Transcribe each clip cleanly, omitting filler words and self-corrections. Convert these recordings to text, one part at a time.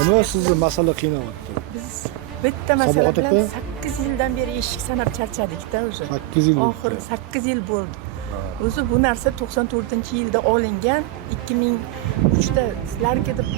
Nima sizni masala qiynayapti? Biz bitta masala Saboq bilan aka? 8 yildan beri eshik sanab charchadikda o'zi. 8 yil Oxiri bo'ldi. 8 yil bo'ldi. O'zi bu narsa 94-yilda olingan, 2003da sizlarga deb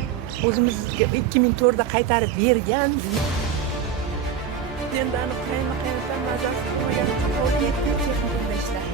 o'zimizga 2004da qaytarib bergan. Endi aniq qayerdan mazasi bo'lmagan holi yetgan texnikada ishlar.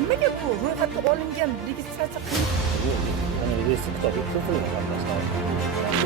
Nimaga bu ro'yxatga olingan registratsiya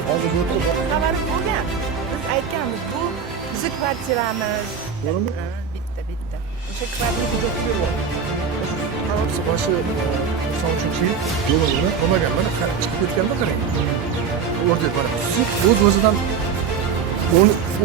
Hozir bu xabari bo'lgan. Biz aytganmiz, bu bizni kvartiramiz. To'g'rimi? Bitta. O'sha kvartira Qarabsiz, boshi 93-yil yo'lini bo'lmagan, mana chiqib ketganda qarang. O'rdak mana o'z-o'zidan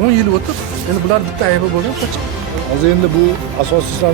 10 yil o'tib, endi bular bitta aybi bo'lgan, qochib. hozir endi bu asosiysi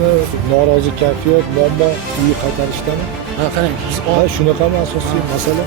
norozi kayfiyat, muammo uyi qaytarishdami? Ha, qarang, biz Ha, shunaqami asosiy masala?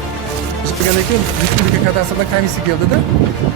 biz qilgandan keyin respublika kadastrdan komissiya keldida,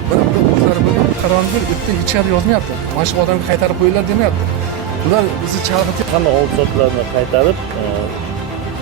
bir o'zlari bir qarorni berib, bitta ichari yozmayapti. Mana shu odamga qaytarib qo'yinglar demayapti. Ular bizni chalg'itib hamma oldi-sotlarni qaytarib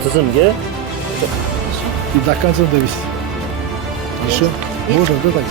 tizimga И до конца довести. Еще можно, да, так,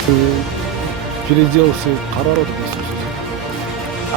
переделался qaror deysiz.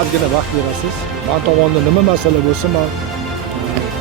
Ozgina vaqt berasiz. Men tomonidan nima masala bo'lsa, men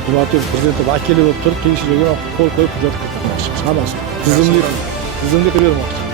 hurmatli prezident vakili bo'lib turib, tegishliga qo'l qo'yib hujjat kiritmoqchiman. Hammasi. Tizimga qilib bermoqchiman.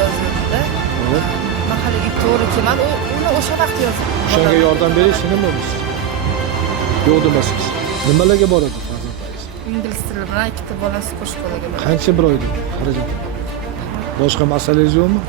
yozildi. Mahallaga to'g'ri kelmadi. Uni o'sha vaqt yozdim. O'shanga yordam berish nima bo'lsa? Yo'q demasiz. Nimalarga boradi farzandlaringiz? Ingliz tili bilan ikkita bolasi qo'shqolaga boradi. Qancha bir oyda xarajat? Boshqa masalangiz yo'qmi?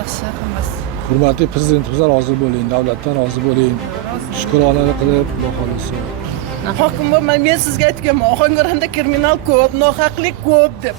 Yaxshi, hammasi. Hurmatli prezidentimiz rozi bo'ling, davlatdan rozi bo'ling. Shukronalik qilib, Xudo xolisa. Hokim bo'lmay, men sizga aytganman, Ohangaronda kriminal ko'p, nohaqlik ko'p deb.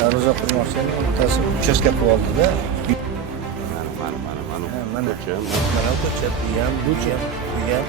Darvoza qurmoqchini bittasi uchastka qilib oldida. Mana ko'cha, bu ham, bu ham.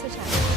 Sochadi.